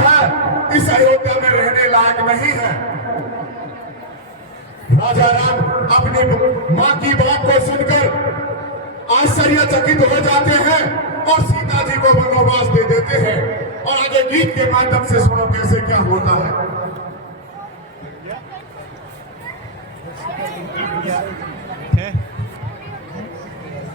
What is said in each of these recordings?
है इस अयोध्या में रहने लायक नहीं है। राजा राम अपनी मां की बात को सुनकर आश्चर्यचकित हो जाते हैं और सीता जी को वनवास दे देते हैं। और आगे गीत के माध्यम से सुनो कैसे क्या होता है।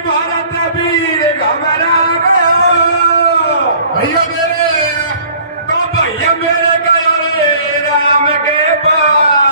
भारत वीर घबरा गया भैया मेरे, तो भैया मेरे गया रे राम के पास।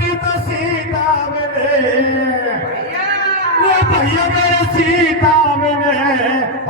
ये तो सीता मेरे, भैया मेरे सीता में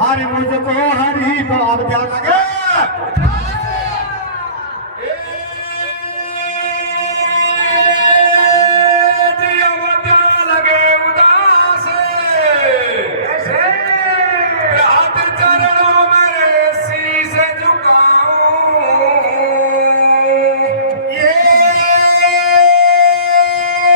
हर मुझको हरी बात क्या लगे।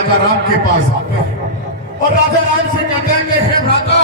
राजा राम के पास आते हैं और राजा राम से कहते हैं कि हे भ्राता,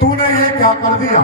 तूने ये क्या कर दिया?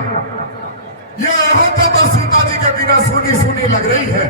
ये होता तो सीता जी के बिना सुनी सुनी लग रही है।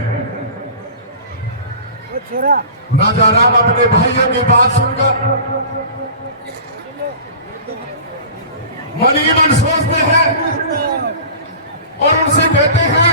राजा राम अपने भाइयों की बात सुनकर मन ही मन सोचते हैं और उनसे कहते हैं,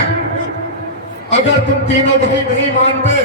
अगर तुम तीनों भाई नहीं मानते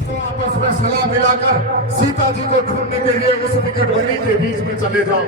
तो आपस में सलाह मिलाकर सीता जी को ढूंढने के लिए उस विकट वनी के बीच में चले जाओ।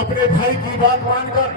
अपने भाई की बात मानकर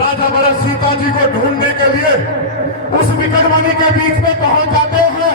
राजा भरत सीता जी को ढूंढने के लिए उस विकट वनी के बीच में पहुंच जाते हैं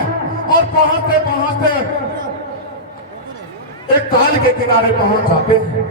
और पहुंचते पहुंचते एक ताल के किनारे पहुंच जाते हैं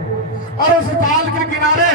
और उस ताल के किनारे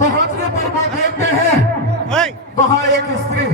पहुंचने पर वो देखते हैं वहां एक स्त्री,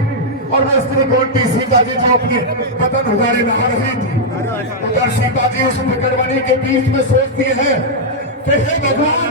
और वो स्त्री कौन थी? सीता जी जो अपनी पतन उगारे नहा रही थी। उधर सीता जी उस विकट वनी के बीच में सोचती है कि हे भगवान,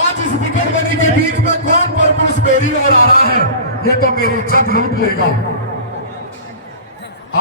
आज इस विकट वनी के बीच में कौन परपुरुष मेरी ओर आ रहा है? ये तो मेरी इज्जत लूट लेगा।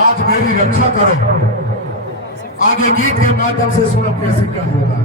आज मेरी रक्षा करो। आगे गीत के माध्यम से सुनो कैसे क्या होगा।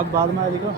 अब बाद में आएगा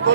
तो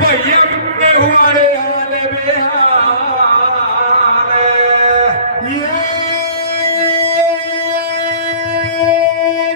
भैया अपने हमारे हाल बेहाल, ये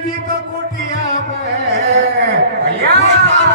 जी तो कुटिया पे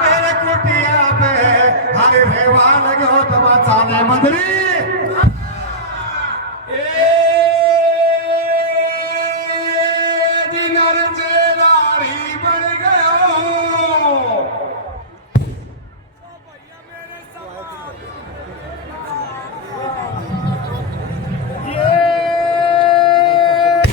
मेरे कुटिया पे हरे भेवा लगे हो तब चाले मंदरी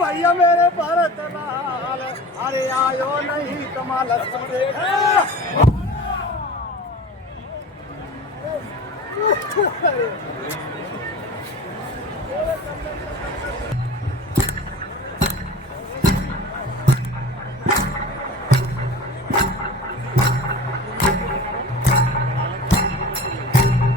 भैया मेरे भारत लाल, अरे आयो नहीं कमाल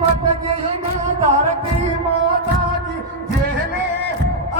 पटगी मैं धरती माता की जेले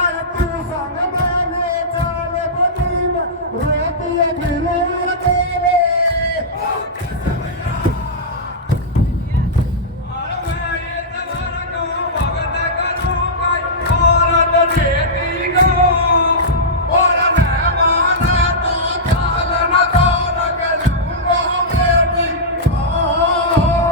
अरे तू संग मैंने चाल बदी में रोती अकेले अकेले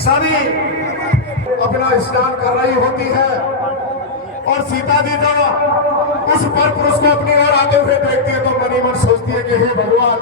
सभी अपना स्नान कर रही होती है और सीता जी जब उस पर पुरुष को अपनी ओर आते हुए देखती है तो मनी मन सोचती है कि हे भगवान,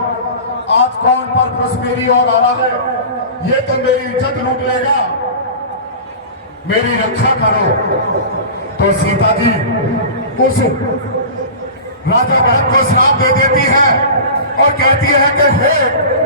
आज कौन पर पुरुष मेरी ओर आ रहा है, ये तो मेरी इज्जत लूट लेगा, मेरी रक्षा करो। तो सीता जी उस राजा भरत को श्राप दे देती है और कहती है कि हे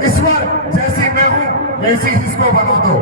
ईश्वर, जैसी मैं हूं वैसी ही इसको बना दो।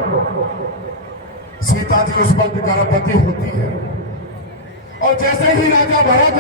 सीता जी उस वक्त गर्भवती होती है और जैसे ही राजा भरत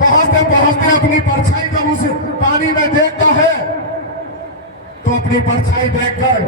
पहुंचते पहुंचते अपनी परछाई जब उस पानी में देखता है तो अपनी परछाई देखकर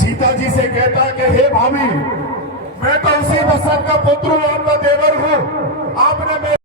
सीता जी से कहता है कि हे भाभी, मैं तो उसी दशरथ का पुत्र हूं, आपका देवर हूं, आपने मेरे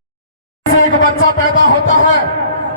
से एक बच्चा पैदा होता है,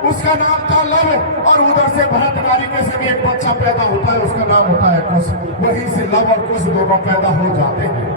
उसका नाम था लव, और उधर से भरत नारिका से भी एक बच्चा पैदा होता है, उसका नाम होता है कुश। वहीं से लव और कुश दोनों पैदा हो जाते हैं।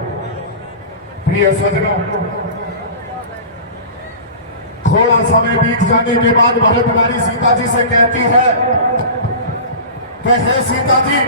प्रिय सज्जनों, थोड़ा समय बीत जाने के बाद भरत नारी सीता जी से कहती है कि हे सीता जी,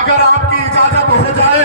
अगर आपकी इजाजत हो जाए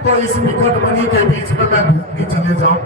तो इस निकट मणि के बीच में मैं घूमने चले जाऊं।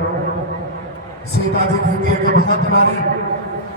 सीता जी कहती है कि भरत नारी,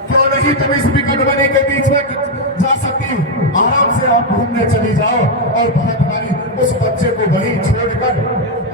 क्यों नहीं तुम इस विकट मणि के बीच में जा सकती, आराम से आप घूमने चली जाओ। और भरत नारी उस बच्चे को वहीं छोड़कर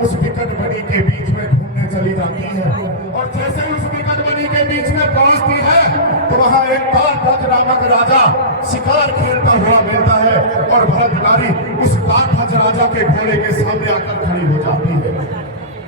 उस विकट मणि के बीच में घूमने चली जाती है। और जैसे उस विकट मणि के बीच में पहुंचती है तो वहां एक बार नामक राजा शिकार खेलता हुआ मिलता है और भरत नारी उस काठध्वज राजा के घोड़े के सामने आकर खड़ी हो जाती है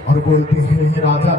और बोलती है, हे राजा,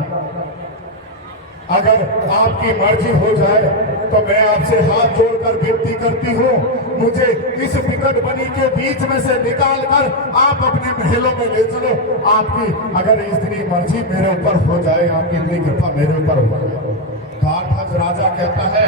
अगर आपकी मर्जी हो जाए तो मैं आपसे हाथ जोड़कर विनती करती हूँ, मुझे इस विकट बनी के बीच में से निकाल कर आप अपने महलों में ले चलो। आपकी अगर इतनी मर्जी मेरे ऊपर हो जाए, आपकी इतनी कृपा मेरे ऊपर हो जाए। काठध्वज राजा कहता है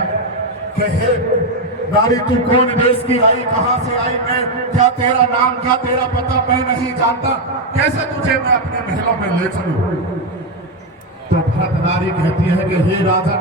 कि हे नारी, तू कौन देश की आई, कहाँ से आई, मैं क्या तेरा नाम, क्या तेरा पता मैं नहीं जानता, कैसे तुझे मैं अपने महलों में ले चलूं? तो भरत नारी कहती है कि हे राजा,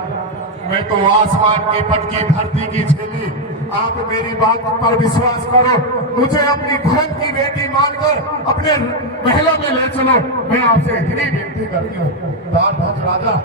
मैं तो आसमान की पटकी धरती की झेली, आप मेरी बात पर विश्वास करो, मुझे अपनी बहन की बेटी मानकर अपने महलों में ले चलो, मैं आपसे इतनी विनती करती हूँ। काठध्वज राजा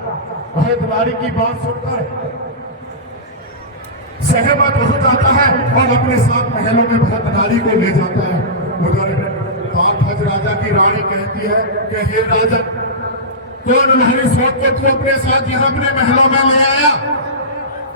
भरत नारी की बात सुनकर सहमत हो जाता है और अपने साथ महलों में भरत नारी को ले जाता है। उधर काठध्वज राजा की रानी कहती है कि हे राजा, कौन लहरी सोच के तू अपने साथ यहाँ अपने महलों में ले आया?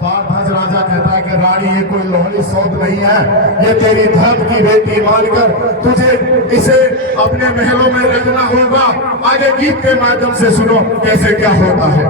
काठध्वज राजा कहता है कि रानी, ये कोई लोहड़ी सौद नहीं है, ये तेरी धर्म की बेटी मानकर तुझे इसे अपने महलों में रखना होगा। आगे गीत के माध्यम से सुनो कैसे क्या होता है।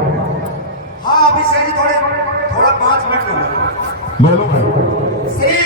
हाँ अभी सही थोड़ा 5 मिनट लूंगा। ले लो भाई। श्री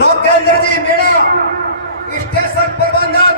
लोकेंद्र जी मीणा स्टेशन प्रबंधन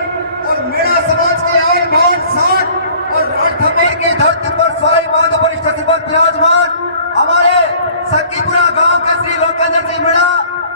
और मीणा समाज के आयल भान साठ और रणथंभौर की धरती पर सवाई माधोपुर स्टेशन पर विराजमान हमारे सखीपुरा गांव के श्री लोकेंद्र जी मीणा,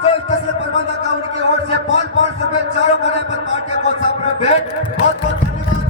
जो स्टेशन प्रबंधक है, उनकी ओर से 500 रुपए चारों बने पर पार्टी को सामने भेंट। बहुत बहुत धन्यवाद।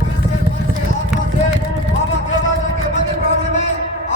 बाबा केवाल के मंदिर प्रांगण में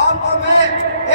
आपको मैं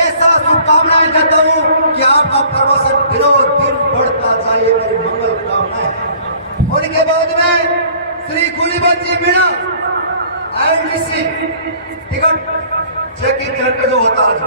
ऐसा शुभकामनाएं देता हूँ कि आपका प्रवचन दिनों दिन बढ़ता जाए, मेरी मंगल कामनाएं। उनके बाद में श्री गुलीबंद जी मीणा INDC टिकट चेकिंग करके जो होता है,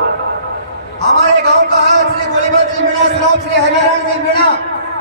हमारे गांव का है श्री गुलीबंद जी मीणा, श्री हरिनारायण जी मीणा,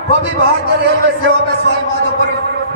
वो भी भारतीय रेलवे सेवा में सवाई माधोपुर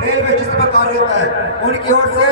रेलवे स्टेशन पर कार्यरत है। उनकी ओर से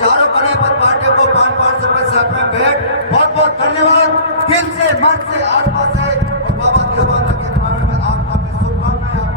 चारों कने पर पार्टी को 500 रुपए से अपना भेंट। बहुत बहुत धन्यवाद, दिल से, मन से, आत्मा से। और बाबा देवानंद के प्राण में आपका मैं शुभकामनाएं।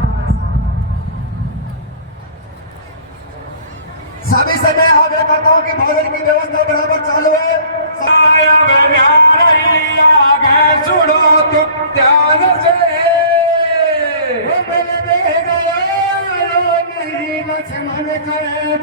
सभी से मैं आग्रह करता हूँ कि भोजन की व्यवस्था बराबर चालू है। आगे सुनो तुम ध्यान से, लक्ष्मण करे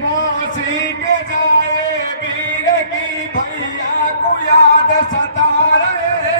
मौसी के जाए वीर की भैया को याद सता रहे,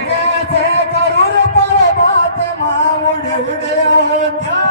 कैसे करूर पर बात माँ उड़े उड़े अयोध्या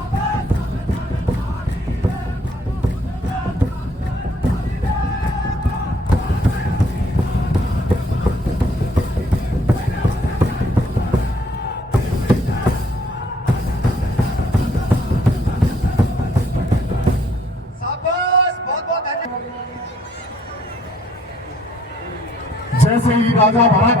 राजा भरत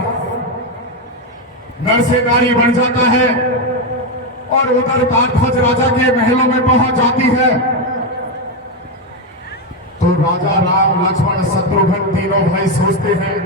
नर से नारी बन जाता है और उधर तारध्वज राजा के महलों में पहुंच जाती है, तो राजा राम लक्ष्मण शत्रुघ्न तीनों भाई सोचते हैं,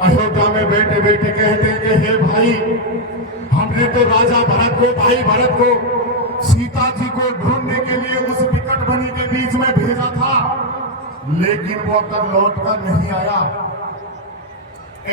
अयोध्या में बैठे बैठे कहते हैं कि हे भाई, हमने तो राजा भरत को, भाई भरत को सीता जी को ढूंढने के लिए उस विकट वनी के बीच में भेजा था, लेकिन वो अब तक लौट कर नहीं आया।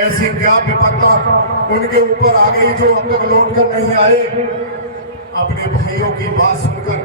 ऐसी क्या विपत्ता उनके ऊपर आ गई जो अब तक लौट कर नहीं आए। अपने भाइयों की बात सुनकर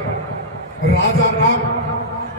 राजा राम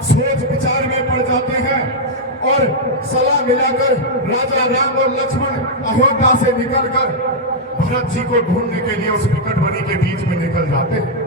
सोच विचार में पड़ जाते हैं और सलाह मिलाकर राजा राम और लक्ष्मण अयोध्या से निकलकर भरत जी को ढूंढने के लिए उस विकट वनी के बीच में निकल जाते हैं।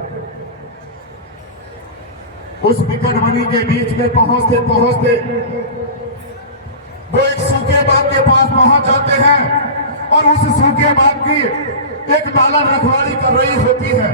उस विकट वनी के बीच में पहुंचते पहुंचते वो एक सूखे बाग के पास पहुंच जाते हैं और उस सूखे बाग की एक बालन रखवाली कर रही होती है।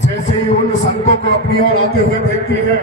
जैसे ही उन संतों को अपनी ओर आते हुए देखती है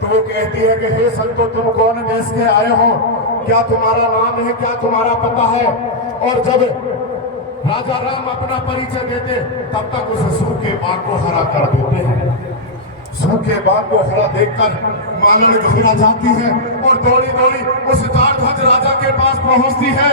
तो वो कहती है कि हे संतों, तुम कौन देश के आए हो, क्या तुम्हारा नाम है, क्या तुम्हारा पता है। और जब राजा राम अपना परिचय देते तब तक उस सूखे बाग को हरा कर देते हैं। सूखे बाग को हरा देखकर मालन घबरा जाती है और दौड़ी दौड़ी उस तारध्वज राजा के पास पहुंचती है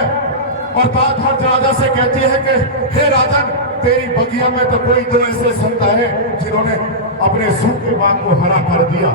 और तारध्वज राजा से कहती है कि हे राजन, तेरी बगिया में तो कोई दो ऐसे संत है जिन्होंने अपने सूखे बाग को हरा कर दिया।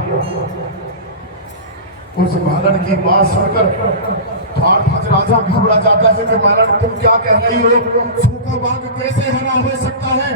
उस मालन की बात सुनकर तारध्वज राजा घबरा जाता है कि मालन, तुम क्या कह रही हो, सूखा बाग कैसे हरा हो सकता है।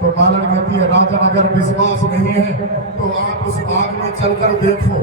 तो मालन कहती है, राजन, अगर विश्वास नहीं है तो आप उस बाग में चलकर देखो।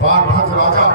तारध्वज राजा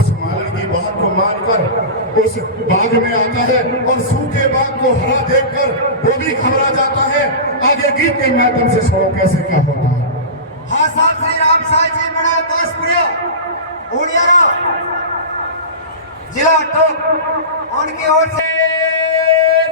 उस मालन की बात को मानकर उस बाग में आता है और सूखे बाग को हरा देखकर वो भी घबरा जाता है। आगे गीत के माध्यम से सुनो कैसे क्या होता है। हाँ साहब, श्री राम साई जी बना दोस्तपुरिया उड़ियारा जिला टोक उनकी ओर से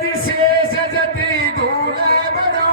विशेष जति दूल्हे बनो,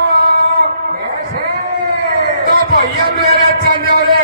तो भैया मेरे चंदोले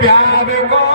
प्यार को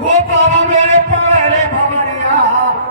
वो बाबा मेरे पहले भवरिया,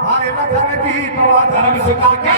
हरे लखन की तो धर्म सुखा के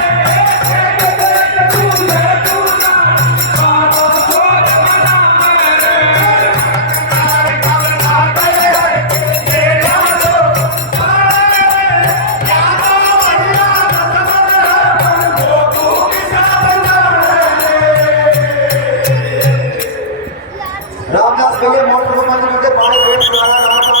रामदास भैया मोटर को बंद करके पानी पेट चलाना रामदास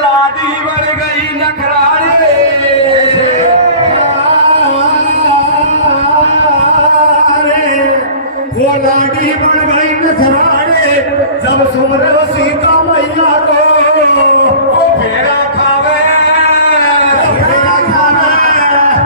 लादी बन गई नखरारे, वो लाडी बन गई नखरारे, जब सुमरे सीता मैया को वो फेरा खावे,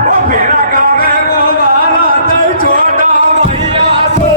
वो फेरा खावे, वो वाला दई छोटा मैया को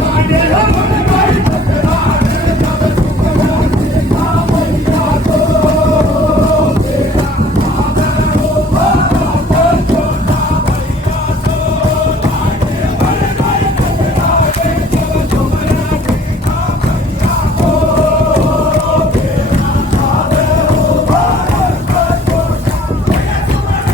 लाडी बन गई नखरारे, जब सुमरे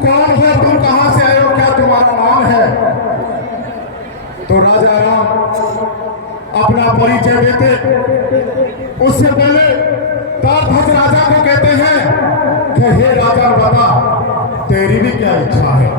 कौन हो, तुम कहां से आए हो, क्या तुम्हारा नाम है? तो राजा राम अपना परिचय देते उससे पहले तारध्वज राजा को कहते हैं कि हे राजा बता तेरी भी क्या इच्छा है?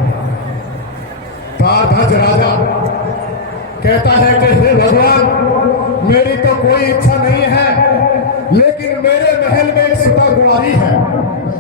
तारध्वज राजा कहता है कि हे भगवान मेरी तो कोई इच्छा नहीं है, लेकिन मेरे महल में एक सुता कुंवारी है,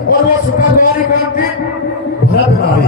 और वो सुता कुंवारी कौन थी? भरत नारी।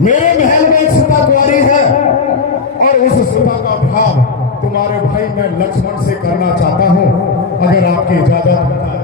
मेरे महल में एक सुता कुंवारी है और उस सुता का विवाह तुम्हारे भाई मैं लक्ष्मण से करना चाहता हूं, अगर आपकी इजाजत हो जाए।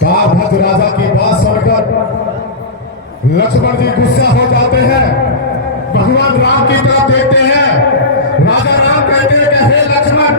तारध्वज राजा की बात सुनकर लक्ष्मण जी गुस्सा हो जाते हैं, भगवान राम की तरफ देखते हैं। राजा राम कहते हैं कि हे लक्ष्मण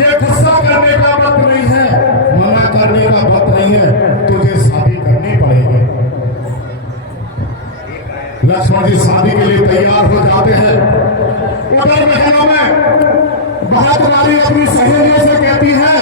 ये गुस्सा करने का वक्त नहीं है, मना करने का वक्त नहीं है, तुझे शादी करनी पड़ेगी। लक्ष्मण जी शादी के लिए तैयार हो जाते हैं। उधर महलों में भरत नारी अपनी सहेलियों से कहती है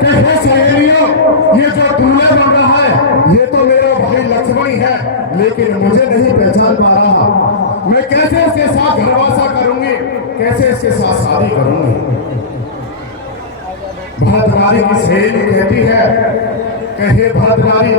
कि हे सहेलियों ये जो दूल्हे बन रहा है ये तो मेरा भाई लक्ष्मण ही है, लेकिन मुझे नहीं पहचान पा रहा, मैं कैसे इसके साथ घरवासा करूंगी, कैसे इसके साथ शादी करूंगी? भरत नारी की सहेली कहती है कि हे भरत नारी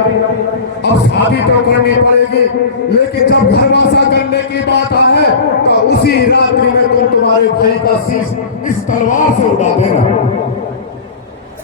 अब शादी तो करनी पड़ेगी, लेकिन जब घरवासा करने की बात आए तो उसी रात्रि में तुम तुम्हारे भाई का शीश इस तलवार से उड़ा देना।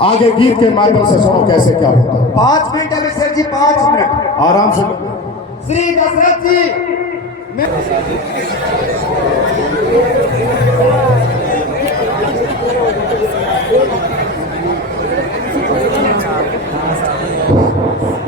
आगे गीत के माध्यम से सुनो कैसे क्या होता है। 5 मिनट अभिषेक जी, 5 मिनट। आराम से। श्री दशरथ जी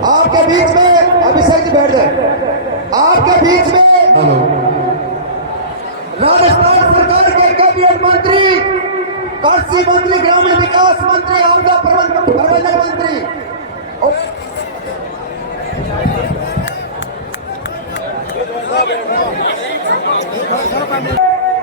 आपके बीच में अभिषेक जी बैठ गए। आपके बीच में राजस्थान सरकार के कैबिनेट मंत्री, कृषि मंत्री, ग्रामीण विकास मंत्री, आपदा प्रबंधन मंत्री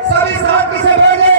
सभी शांति से बैठे।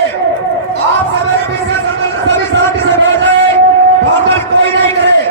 आप हमारे पीछे सभी शांति से बैठे, भाषण कोई नहीं करे।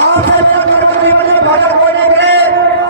आपसे मेरा गणपति बने, भाषण कोई नहीं करे,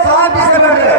शांति से बैठे।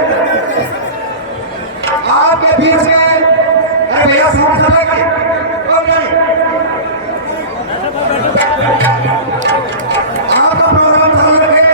आपके बीच में अरे भैया साउंड चलेगा कौन नहीं? आपका प्रोग्राम चालू रखे,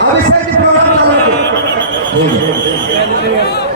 अभिषेक जी प्रोग्राम चालू रखे।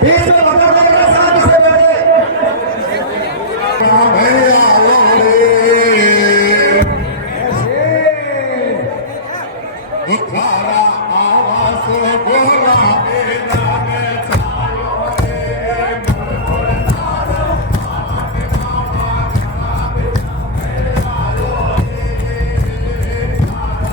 बीच में भगत लेकर शांति से बैठे।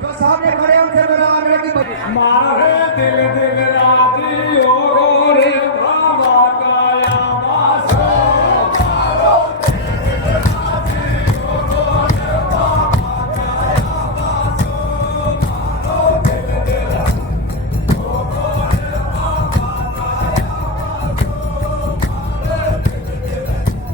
तो सामने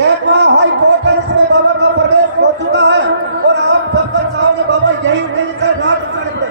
देखना हाई कोर्ट है जिसमें बाबा का प्रवेश हो चुका है और आप जब तक चाहोगे बाबा यही नहीं से रात चढ़ेंगे,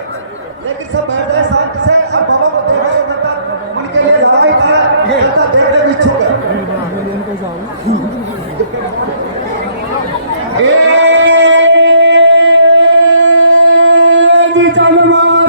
लेकिन सब बैठ जाए शांति से। अब बाबा को देखने को तक उनके लिए लड़ाई है, जनता देखने की इच्छुक है।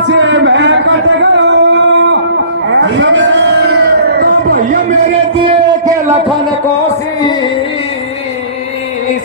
से मैं कट गया तो भैया मेरे दिए के लखन कोसी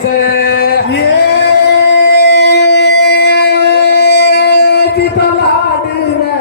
से ये जीता लाडी ने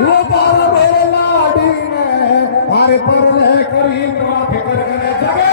वो बारा मेरे लाडी ने हमारे पर ले करी तो फिक्र करे जगे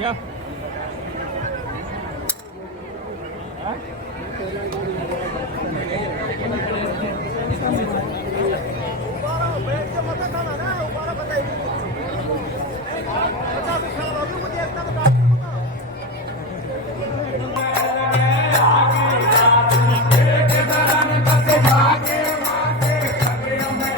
Yeah.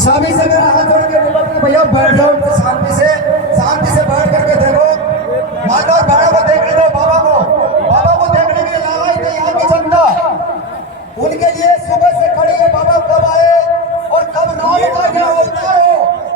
सभी से मेरा हाथ जोड़ के निपट के भैया बैठ जाओ, शांति से बैठ करके देखो। माता और बहनों को देखने दो, बाबा को देखने के लिए लाला ही यहाँ की जनता उनके लिए सुबह से खड़ी है। बाबा कब आए और कब नाम का क्या होता हो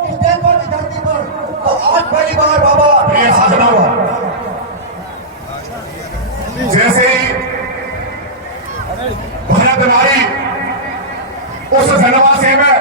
इस देवघर की धरती पर, तो आज पहली बार बाबा हाजिर हुआ। जैसे ही भरत नारी उस जनवासे में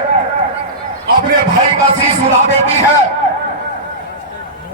अपने भाई का शीश उड़ा देती है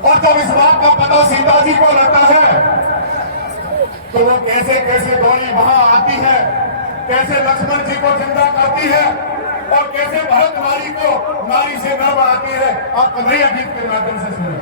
और जब इस बात का पता सीता जी को लगता है तो वो कैसे कैसे दौड़ी वहां आती है, कैसे लक्ष्मण जी को जिंदा करती है और कैसे भरत नारी को नारी से न बनाती है। आप कन्हैया गीत के माध्यम से सुने।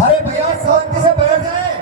अरे भैया शांति से बैठ जाए।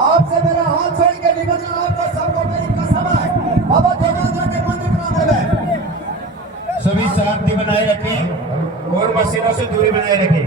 आपसे मेरा हाथ छोड़ के निवेदन, आपका सबको मेरी कसम है। बाबा देवेंद्र के मंदिर बनाने में सभी शांति बनाए रखें और मशीनों से दूरी बनाए रखें।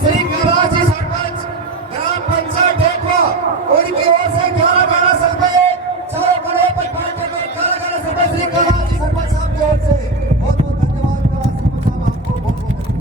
श्री कैलाश जी सरपंच ग्राम पंचायत देखो उनकी ओर से 11 रुपए चारों बड़े पर बैठ के 11 रुपए श्री कैलाश जी सरपंच साहब की ओर से बहुत बहुत धन्यवाद। कैलाश साहब आपको बहुत धन्यवाद।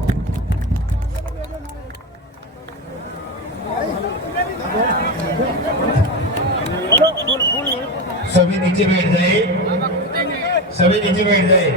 सभी नीचे बैठ जाए, सभी नीचे बैठ जाए।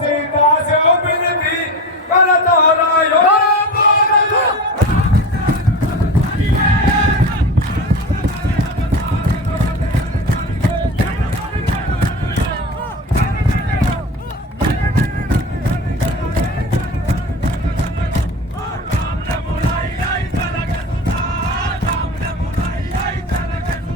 सीता से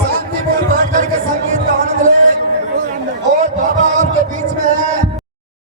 शांतिपूर्ण बैठ करके